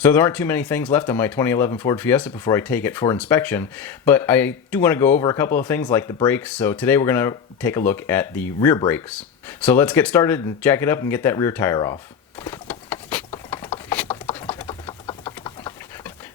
So there aren't too many things left on my 2011 Ford Fiesta before I take it for inspection, but I do want to go over a couple of things like the brakes. So today we're going to take a look at the rear brakes. So let's get started and jack it up and get that rear tire off.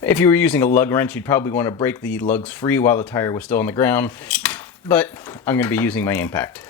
If you were using a lug wrench, you'd probably want to break the lugs free while the tire was still on the ground, but I'm going to be using my impact.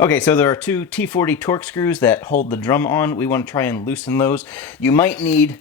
Okay, so there are two T40 Torque screws that hold the drum on. We want to try and loosen those. You might need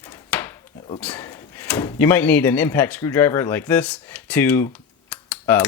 an impact screwdriver like this to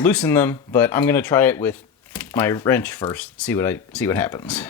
loosen them, but I'm going to try it with my wrench first. See what happens.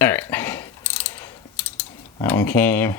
All right, that one came.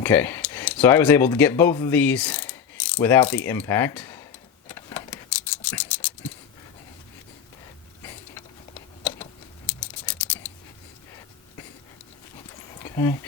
Okay, so I was able to get both of these without the impact. Okay,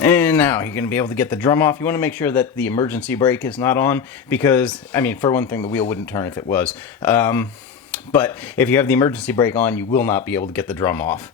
and now you're going to be able to get the drum off. You want to make sure that the emergency brake is not on because, I mean, for one thing, the wheel wouldn't turn if it was. But if you have the emergency brake on, you will not be able to get the drum off.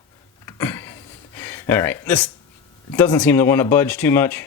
All right, this doesn't seem to want to budge too much.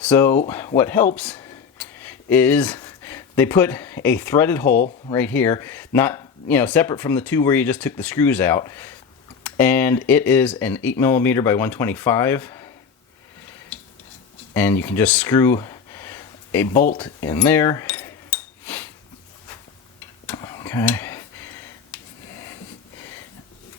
So what helps is they put a threaded hole right here, not, separate from the two where you just took the screws out. And it is an 8mm by 125. And you can just screw a bolt in there. Okay.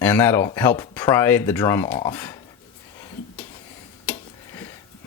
And that'll help pry the drum off.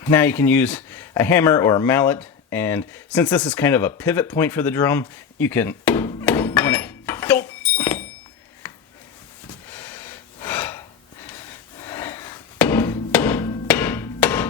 Now you can use a hammer or a mallet, and since this is kind of a pivot point for the drum, you can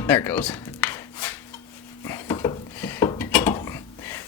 there it goes.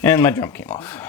And my drum came off.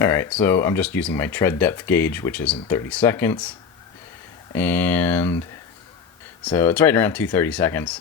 Alright, so I'm just using my tread depth gauge, which is in 30 seconds. And so it's right around 230 seconds.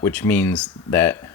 Which means that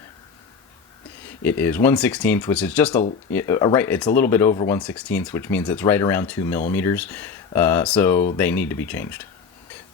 it is 1/16, which is just it's a little bit over 1/16, which means it's right around 2mm. So they need to be changed.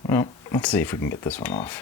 Well, let's see if we can get this one off.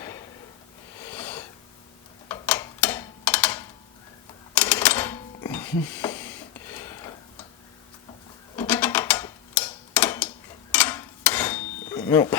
Nope.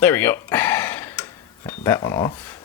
There we go. Got that one off.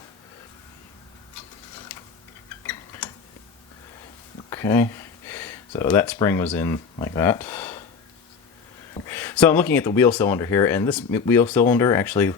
Okay. So that spring was in like that. So I'm looking at the wheel cylinder here, and this wheel cylinder actually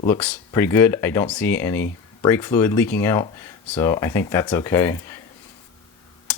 looks pretty good. I don't see any brake fluid leaking out, so I think that's okay.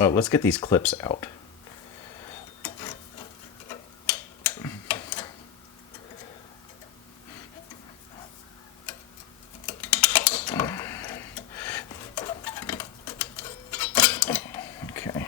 Oh, let's get these clips out. Okay.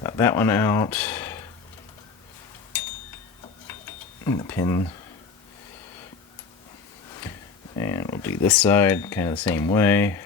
Got that one out. And the pin. And we'll do this side kind of the same way.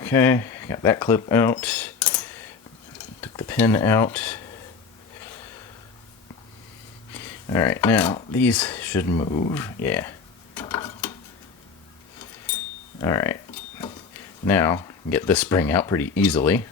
Okay, got that clip out. Took the pin out. Alright, now these should move. Yeah. Alright. Now, get this spring out pretty easily.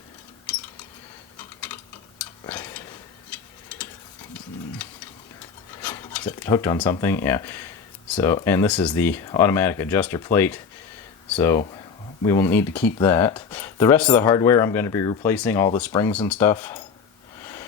Is it hooked on something? Yeah. So, and this is the automatic adjuster plate. So, we will need to keep that. The rest of the hardware, I'm going to be replacing all the springs and stuff,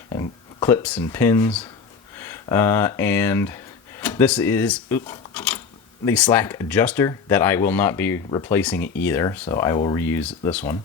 and clips and pins. And this is the slack adjuster that I will not be replacing either, so I will reuse this one.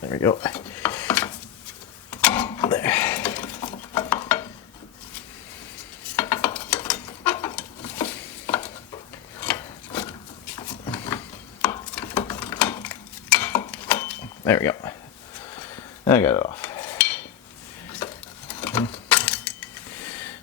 There we go. There. There we go. I got it off.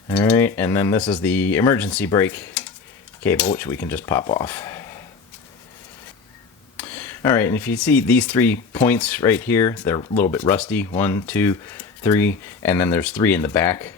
All right, and then this is the emergency brake cable, which we can just pop off. All right, and if you see these 3 points right here, they're a little bit rusty. 1, 2, 3, and then there's 3 in the back.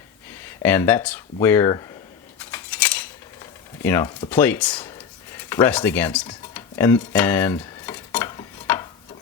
And that's where, you know, the plates rest against. And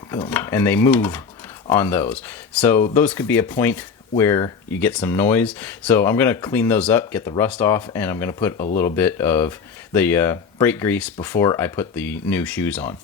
boom, and they move on those. So those could be a point where you get some noise. So I'm gonna clean those up, get the rust off, and I'm gonna put a little bit of the brake grease before I put the new shoes on.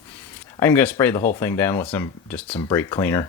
I'm going to spray the whole thing down with just some brake cleaner.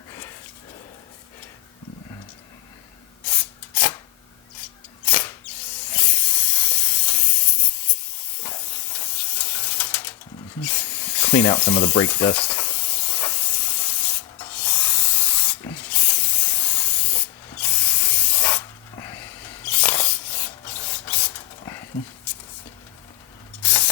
Clean out some of the brake dust.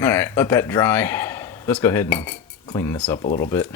All right, let that dry. Let's go ahead and clean this up a little bit.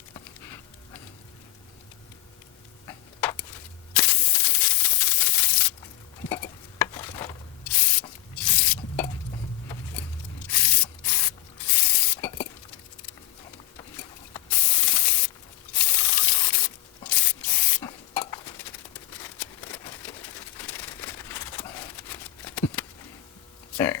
All right,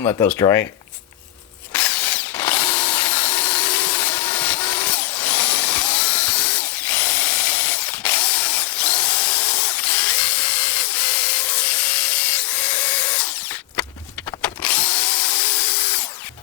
let those dry.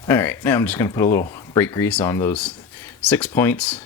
All right, now I'm just going to put a little brake grease on those 6 points.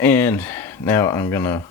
And now I'm going to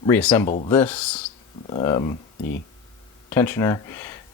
reassemble this, the tensioner,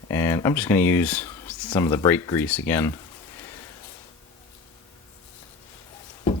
and I'm just going to use some of the brake grease again.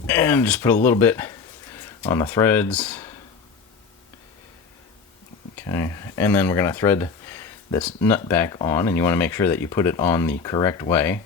And just put a little bit on the threads. Okay, and then we're going to thread this nut back on, and you want to make sure that you put it on the correct way.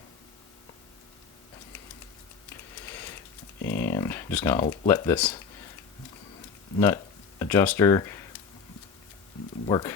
And just going to let this nut adjuster work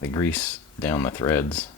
the grease down the threads.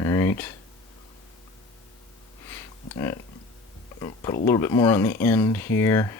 All right. Put a little bit more on the end here.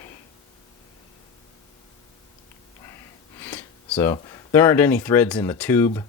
So there aren't any threads in the tube,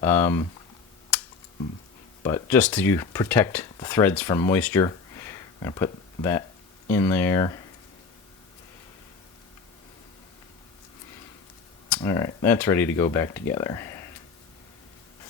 but just to protect the threads from moisture, I'm going to put that in there. All right, that's ready to go back together.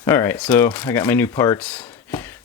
All right, so I got my new parts.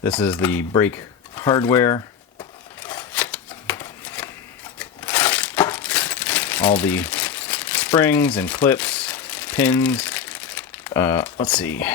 This is the brake hardware. All the springs and clips, pins. Let's see.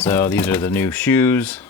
So these are the new shoes.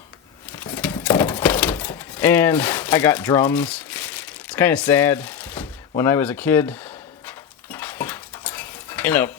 And I got drums. It's kind of sad. When I was a kid, you know,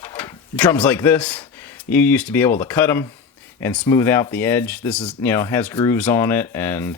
drums like this, you used to be able to cut them and smooth out the edge. This is, you know, has grooves on it and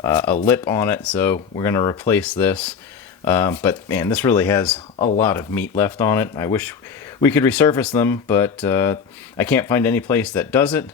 a lip on it, so we're going to replace this. But man, this really has a lot of meat left on it. I wish we could resurface them, but I can't find any place that does it.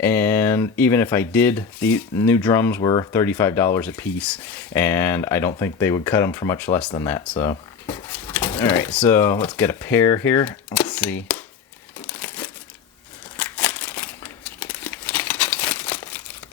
And even if I did, the new drums were $35 a piece, and I don't think they would cut them for much less than that. So, all right, so let's get a pair here. Let's see.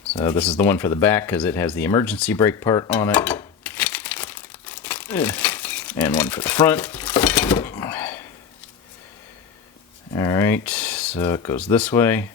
So this is the one for the back because it has the emergency brake part on it. And one for the front. All right, so it goes this way.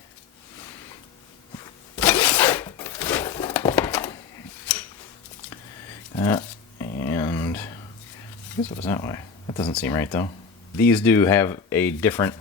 And I guess it was that way. That doesn't seem right though. These do have a different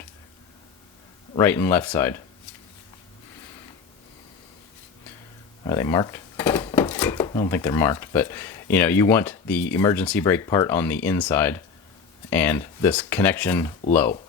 right and left side. Are they marked? I don't think they're marked, but you know, you want the emergency brake part on the inside and this connection low.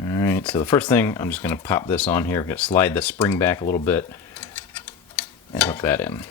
Alright, so the first thing, I'm just going to pop this on here. We're going to slide the spring back a little bit and hook that in.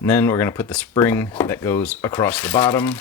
And then we're going to put the spring that goes across the bottom.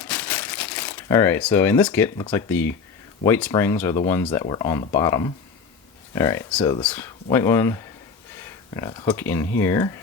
Alright, so in this kit, it looks like the white springs are the ones that were on the bottom. Alright, so this white one, we're going to hook in here.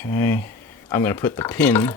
Okay, I'm going to put the pin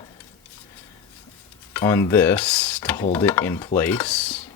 on this to hold it in place.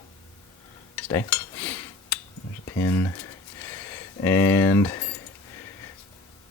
Stay. There's a pin. And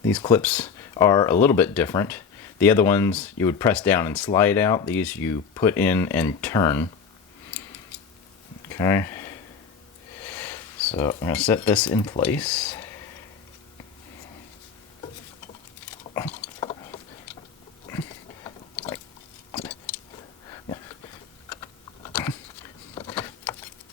these clips are a little bit different. The other ones you would press down and slide out. These you put in and turn. Okay. So I'm going to set this in place.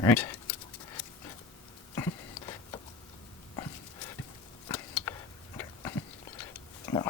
All right. No.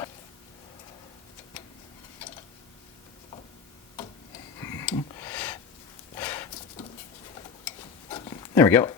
There we go.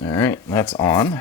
All right, that's on.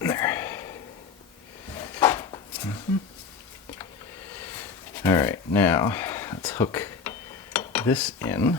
There. All right, now let's hook this in.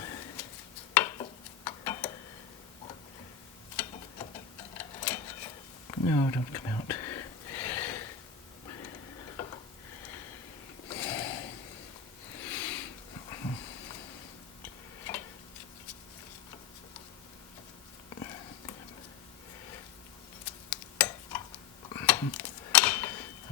No, don't come out.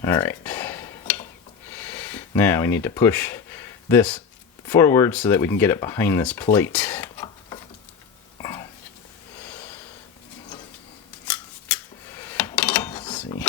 All right. Now we need to push this forward so that we can get it behind this plate. Let's see.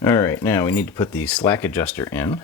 All right, now we need to put the slack adjuster in.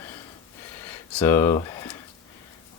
So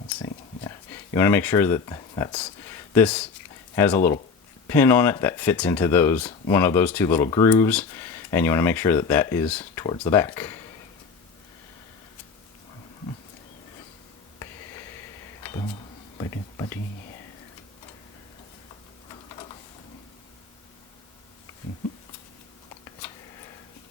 let's see. Yeah, you want to make sure that this has a little pin on it that fits into one of those two little grooves, and you want to make sure that that is towards the back.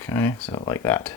Okay, so like that.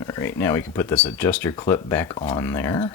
All right, now we can put this adjuster clip back on there.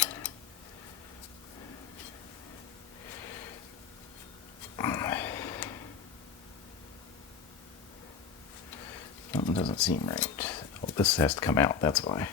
Something doesn't seem right. Oh, this has to come out, that's why.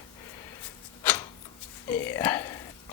Yeah,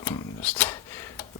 I'm just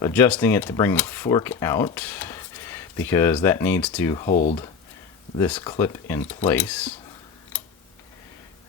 adjusting it to bring the fork out because that needs to hold this clip in place.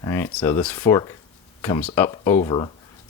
All right, so this fork comes up over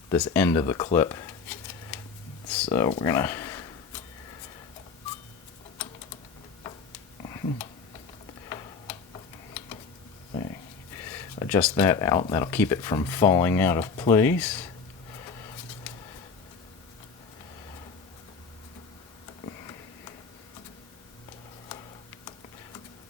this end of the clip. So we're gonna adjust that out. That'll keep it from falling out of place.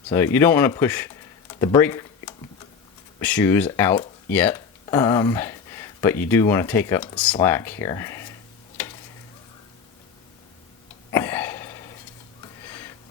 So you don't want to push the brake shoes out yet, but you do want to take up the slack here.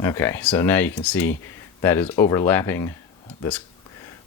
Okay, so now you can see that is overlapping this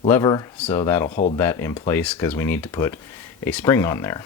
lever, so that'll hold that in place because we need to put a spring on there.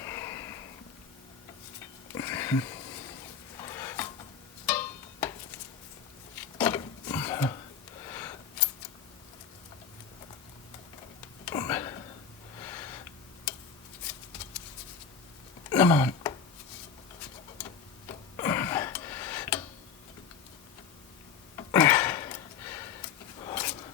Come on.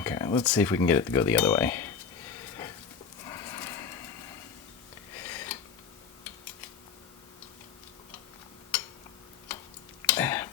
Okay, let's see if we can get it to go the other way.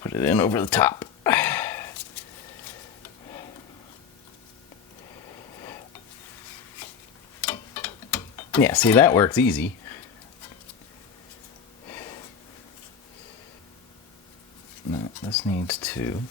Put it in over the top. Yeah, see, that works easy. No, this needs to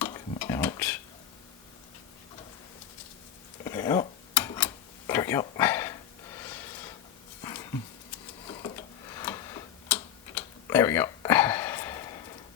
come out. Well, there we go. There we go.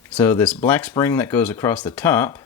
So this black spring that goes across the top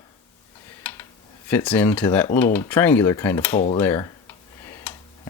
fits into that little triangular kind of hole there.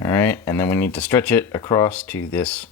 Alright, and then we need to stretch it across to this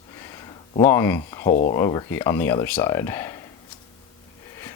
long hole over here on the other side.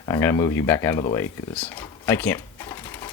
I'm going to move you back out of the way because I can't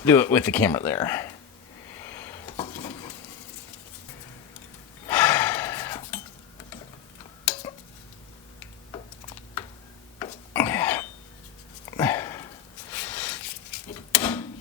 do it with the camera there.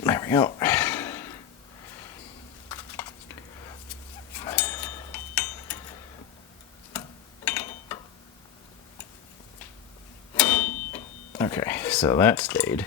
There we go. Okay, so that stayed.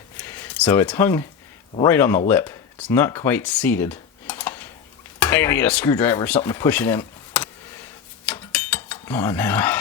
So it's hung right on the lip. It's not quite seated. I gotta get a screwdriver or something to push it in. Come on now.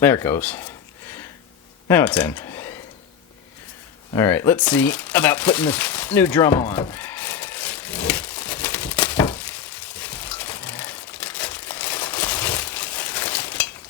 There it goes. Now it's in. Alright, let's see about putting this new drum on.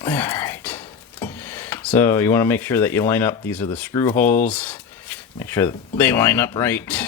Alright. So you want to make sure that you line up. These are the screw holes. Make sure that they line up right.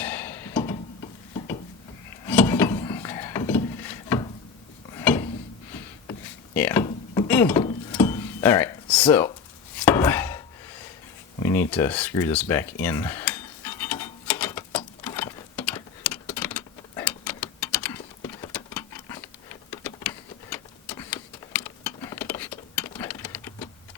Yeah. Alright, so we need to screw this back in.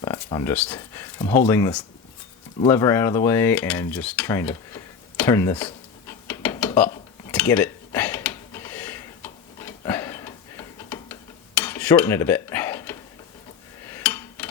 But I'm holding this lever out of the way and just trying to turn this up to get it, shorten it a bit.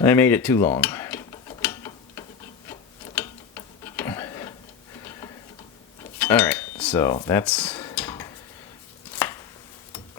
I made it too long. Alright, so that's...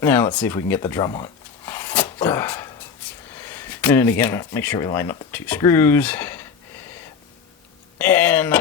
Now let's see if we can get the drum on. And again, make sure we line up the two screws. And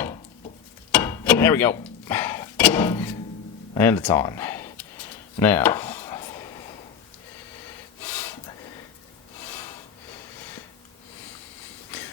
there we go. And it's on. Now,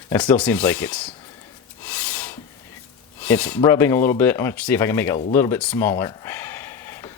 that still seems like it's rubbing a little bit. I'm going to see if I can make it a little bit smaller.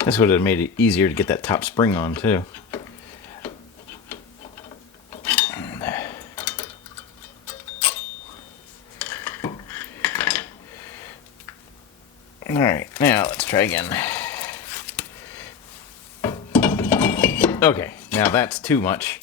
This would have made it easier to get that top spring on too. Alright, now let's try again. Okay, now that's too much.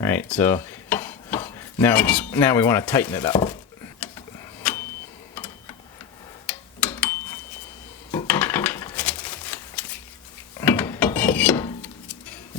Alright, so now we want to tighten it up.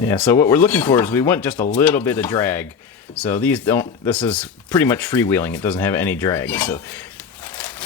Yeah, so what we're looking for is we want just a little bit of drag. So these don't, this is pretty much freewheeling. It doesn't have any drag. So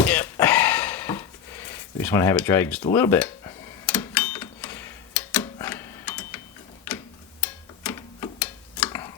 yeah, we just want to have it drag just a little bit.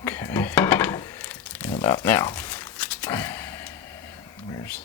Okay, and about now. Where's,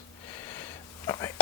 all right.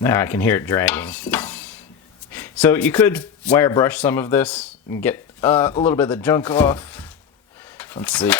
Now I can hear it dragging. So you could wire brush some of this and get a little bit of the junk off. Let's see.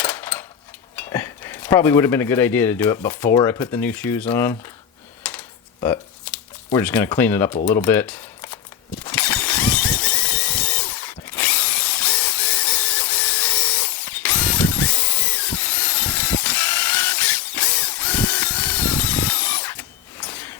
Probably would have been a good idea to do it before I put the new shoes on. But we're just going to clean it up a little bit.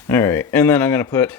Alright, and then I'm going to put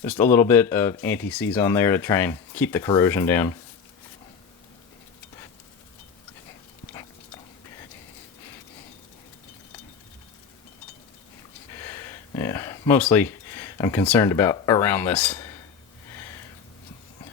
just a little bit of anti-seize on there to try and keep the corrosion down. Yeah, mostly I'm concerned about around this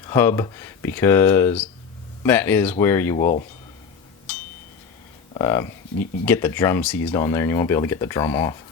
hub because that is where you will you get the drum seized on there and you won't be able to get the drum off.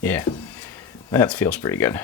Yeah, that feels pretty good.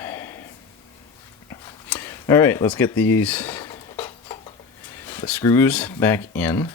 All right, let's get the screws back in.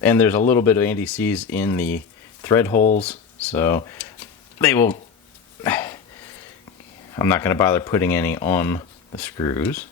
And there's a little bit of anti-seize in the thread holes, so they will, I'm not going to bother putting any on the screws.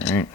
All right.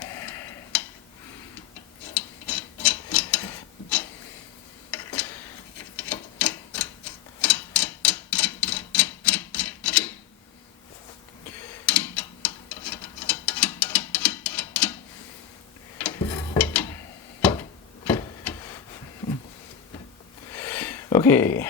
Okay.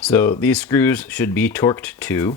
So these screws should be torqued to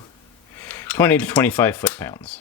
20 to 25 foot-pounds.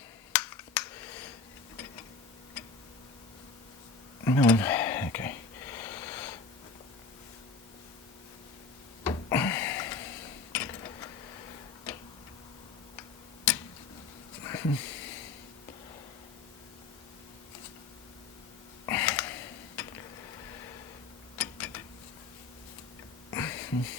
Okay.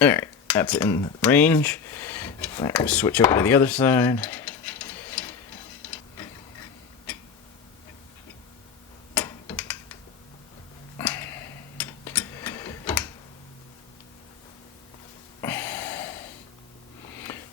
All right, that's in range. I'll switch over to the other side.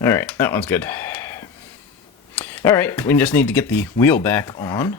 All right, that one's good. All right, we just need to get the wheel back on.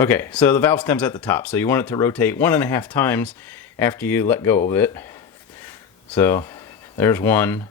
Okay, so the valve stem's at the top, so you want it to rotate 1.5 times after you let go of it. So there's one,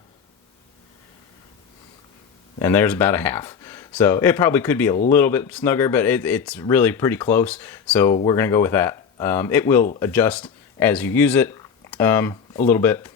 and there's about a half. So it probably could be a little bit snugger, but it's really pretty close, so we're going to go with that. It will adjust as you use it a little bit,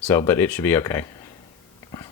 so but it should be okay.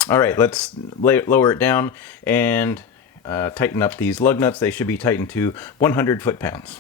All right, let's lower it down and tighten up these lug nuts. They should be tightened to 100 foot-pounds.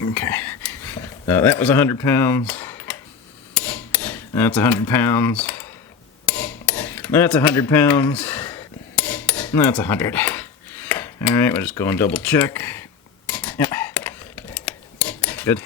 Okay, now that was 100 pounds. That's 100 pounds. That's 100 pounds. And that's 100. All right, we'll just go and double check. Yeah. Good.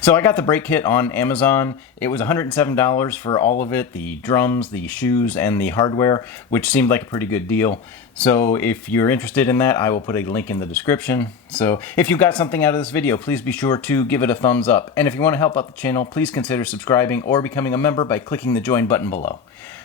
So I got the brake kit on Amazon. It was $107 for all of it, the drums, the shoes, and the hardware, which seemed like a pretty good deal. So if you're interested in that, I will put a link in the description. So if you got something out of this video, please be sure to give it a thumbs up. And if you want to help out the channel, please consider subscribing or becoming a member by clicking the join button below.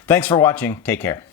Thanks for watching. Take care.